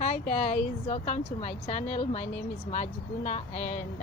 Hi guys, welcome to my channel. My name is Majiduna, and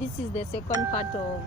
this is the second part of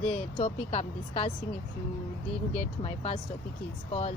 the topic I'm discussing. If you didn't get my first topic, it's called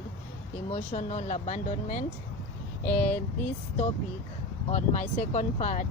emotional abandonment, and this topic on my second part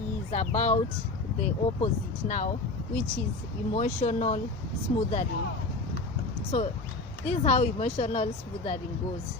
is about the opposite now, which is emotional smothering. So this is how emotional smothering goes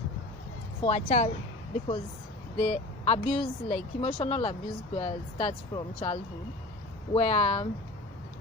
for a child, because the abuse, like emotional abuse, starts from childhood, where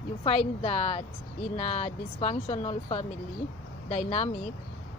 you find that in a dysfunctional family dynamic,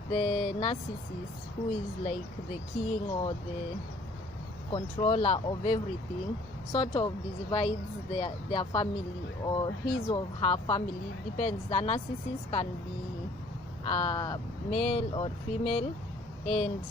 the narcissist, who is like the king or the controller of everything, sort of divides their family, or his or her family, depends. The narcissist can be male or female, and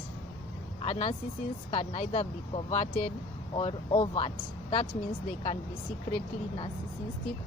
a narcissist can either be coverted or overt. That means they can be secretly narcissistic,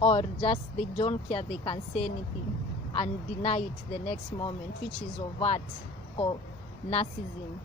or just they don't care, they can say anything and deny it the next moment, which is overt narcissism.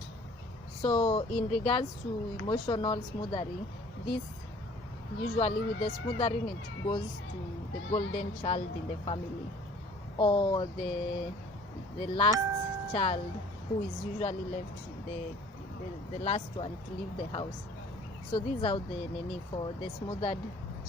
So in regards to emotional smothering, this usually, with the smothering, it goes to the golden child in the family, or the last child, who is usually left the last one to leave the house. So this is how the nene for the smothered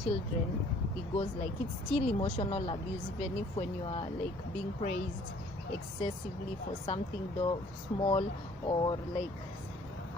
children, it goes like, it's still emotional abuse, even if when you are like being praised excessively for something small, or like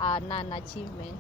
an achievement,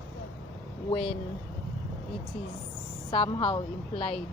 when it is somehow implied,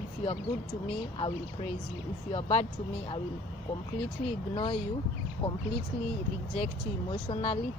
if you are good to me, I will praise you. If you are bad to me, I will completely ignore you, completely reject you emotionally,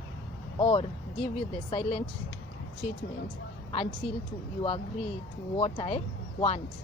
or give you the silent treatment until you agree to what I want,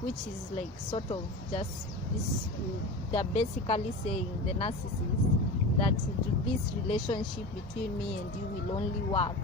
which is like sort of just this. They're basically saying, the narcissist, that this relationship between me and you will only work.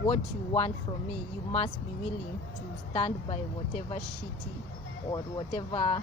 What you want from me, you must be willing to stand by whatever shitty or whatever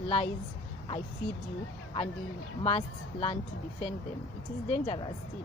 lies I feed you, and you must learn to defend them. It is dangerous still.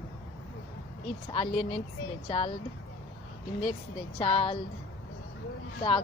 It alienates the child. It makes the child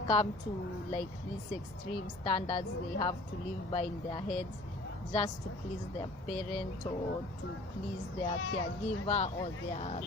come to like these extreme standards they have to live by in their heads, just to please their parent, or to please their caregiver, or their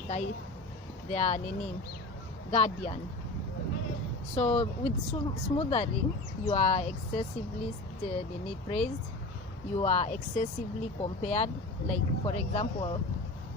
guardian. So with smothering, you are excessively praised, you are excessively compared. Like for example,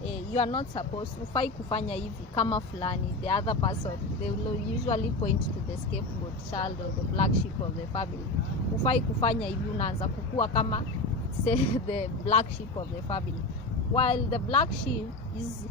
you are not supposed, ufai kufanya hivi kama fulani. The other person, they will usually point to the scapegoat child, or the black sheep of the family. Ufai kufanya hivi, unaanza kukua kama say the black sheep of the family, while the black sheep is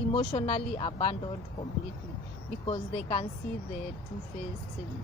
emotionally abandoned completely, because they can see the two-faced of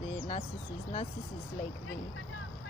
the narcissists. Like, they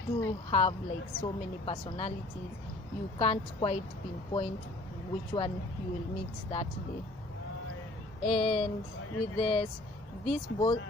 do have like so many personalities. You can't quite pinpoint which one you will meet that day. And with both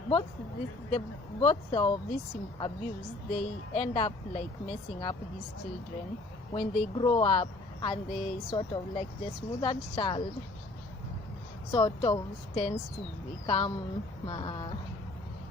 of this abuse, they end up like messing up these children when they grow up, and they sort of like, the smothered child sort of tends to become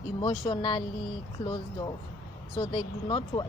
emotionally closed off. So they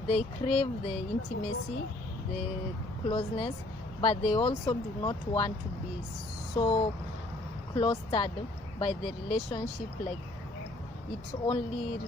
they crave the intimacy, the closeness, but they also do not want to be so clustered by the relationship. Like, it only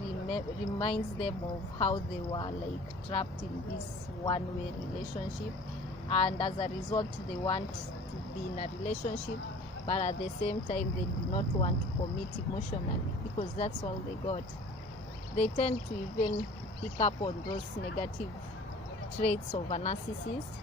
reminds them of how they were like trapped in this one-way relationship, and as a result they want to be in a relationship, but at the same time they do not want to commit emotionally, because that's all they got. They tend to even pick up on those negative traits of a narcissist,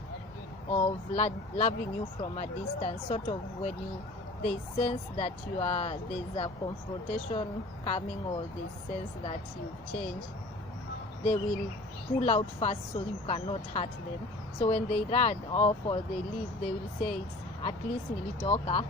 of loving you from a distance. Sort of when they sense that there's a confrontation coming, or they sense that you've changed, they will pull out first so you cannot hurt them. So when they run off or they leave, they will say, at least nilitoka.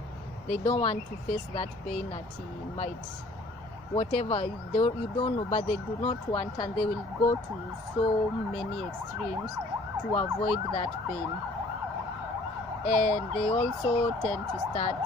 They don't want to face that pain that he might, whatever, you don't know, but they do not want, and they will go to so many extremes to avoid that pain. and they also tend to start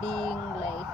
being like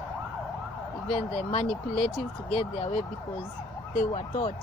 even the manipulative to get their way, because they were taught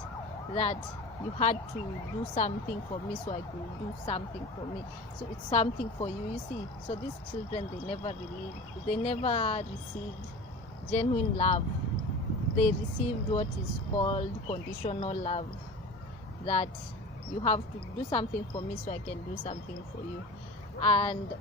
that you had to do something for me so I could do something for me, so it's something for you, you see. So these children, they never received genuine love. They received what is called conditional love, that you have to do something for me so I can do something for you. And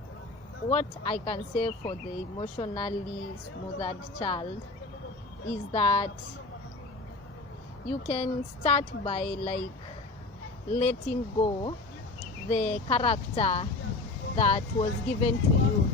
what I can say for the emotionally smothered child is that you can start by like letting go the character that was given to you.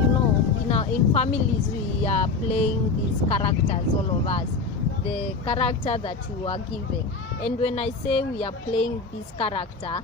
You know, in families we are playing these characters, all of us, the character that you are given. And when I say we are playing this character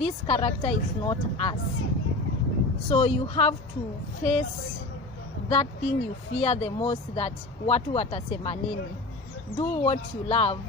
is not us. So you have to face that thing you fear the most, that watu watasema nini. Do what you love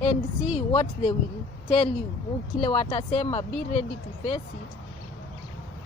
and see what they will tell you. Kile watasema, be ready to face it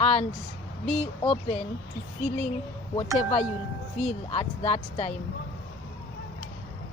and be open to feeling whatever you feel at that time.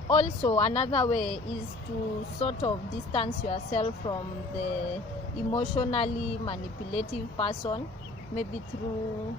Also, another way is to sort of distance yourself from the emotionally manipulative person, maybe through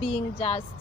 being just,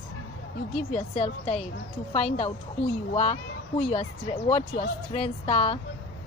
you give yourself time to find out who you are, what your strengths are,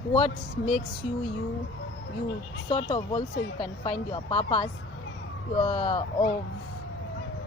what makes you you. You sort of also, you can find your purpose of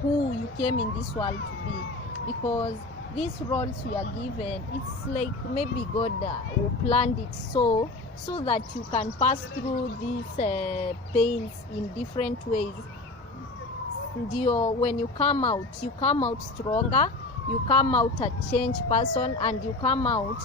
who you came in this world to be, because these roles you are given, it's like maybe God planned it so that you can pass through these pains in different ways. When you come out stronger, you come out a changed person, and you come out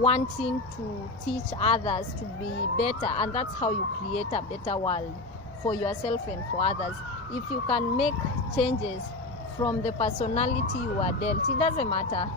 wanting to teach others to be better, and that's how you create a better world for yourself and for others. If you can make changes from the personality you are dealt, it doesn't matter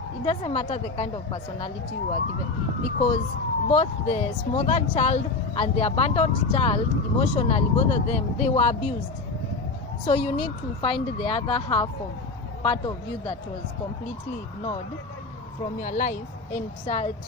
the kind of personality you are given, because both the smothered child and the abandoned child, emotionally, both of them, they were abused. So you need to find the other half of part of you that was completely ignored from your life and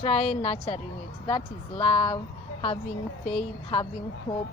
try nurturing it. That is love, having faith, having hope,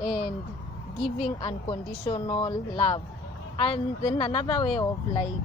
and giving unconditional love. And then another way of like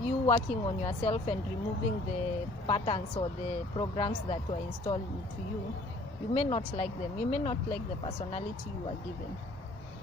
you working on yourself and removing the patterns or the programs that were installed into you. You may not like them, you may not like the personality you are given.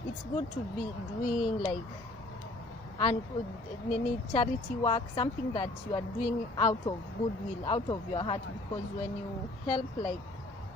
It's good to be doing like charity work, something that you are doing out of goodwill, out of your heart, because when you help like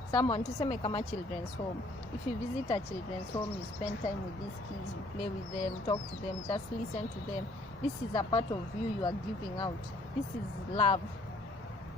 someone, tuseme kama children's home, if you visit a children's home, you spend time with these kids, you play with them, talk to them, just listen to them. This is a part of you are giving out. This is love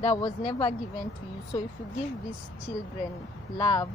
that was never given to you. So if you give these children love,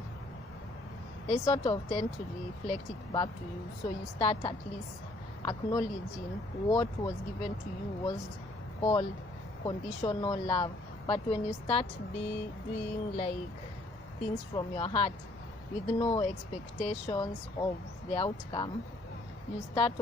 they sort of tend to reflect it back to you. So you start at least acknowledging what was given to you was called conditional love. But when you start doing like things from your heart with no expectations of the outcome, you start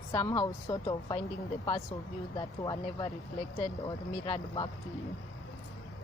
somehow sort of finding the parts of you that were never reflected or mirrored back to you.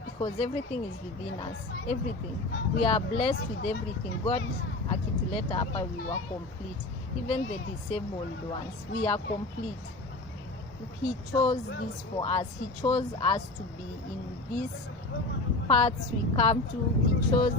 Because everything is within us, everything. We are blessed with everything. God akituleta hapa, we were complete. Even the disabled ones, we are complete. He chose this for us. He chose us to be in these paths we come to. He chose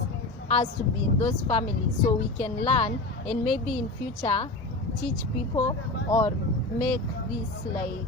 us to be in those families so we can learn, and maybe in future teach people or make this like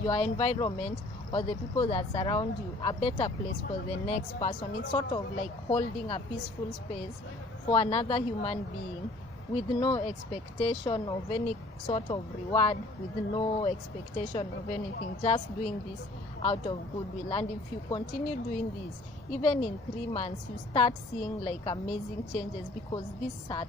your environment or the people that surround you a better place for the next person. It's sort of like holding a peaceful space for another human being with no expectation of any sort of reward, with no expectation of anything, just doing this out of goodwill. And if you continue doing this, even in 3 months, you start seeing like amazing changes, because these are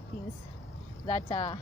things that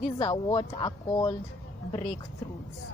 these are what are called breakthroughs.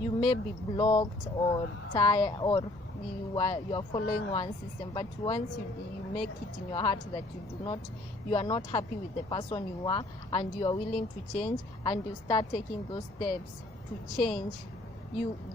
You may be blocked or tired or you are following one system. But once you make it in your heart that you are not happy with the person you are, and you are willing to change, and you start taking those steps to change,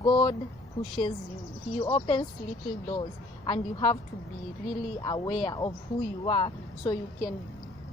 God pushes you. He opens little doors, and you have to be really aware of who you are, so you can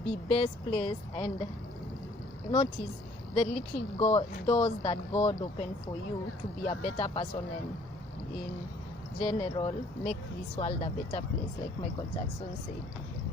be best placed and notice the little doors that God opened for you to be a better person, and in general make this world a better place, like Michael Jackson said.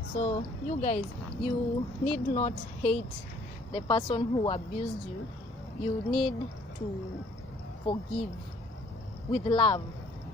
So you guys, you need not hate the person who abused you. You need to forgive with love.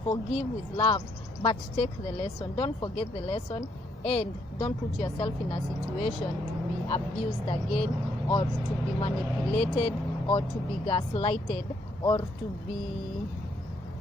Forgive with love, but take the lesson. Don't forget the lesson, and don't put yourself in a situation to be abused again, or to be manipulated, or to be gaslighted, or to be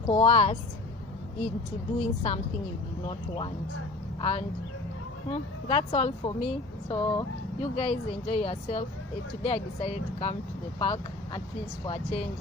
coerced into doing something you do not want. And that's all for me. So you guys enjoy yourself. Today I decided to come to the park, at least for a change,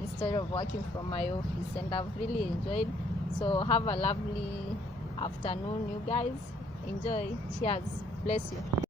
instead of working from my office, and I've really enjoyed. So have a lovely afternoon, you guys. Enjoy. Cheers. Bless you.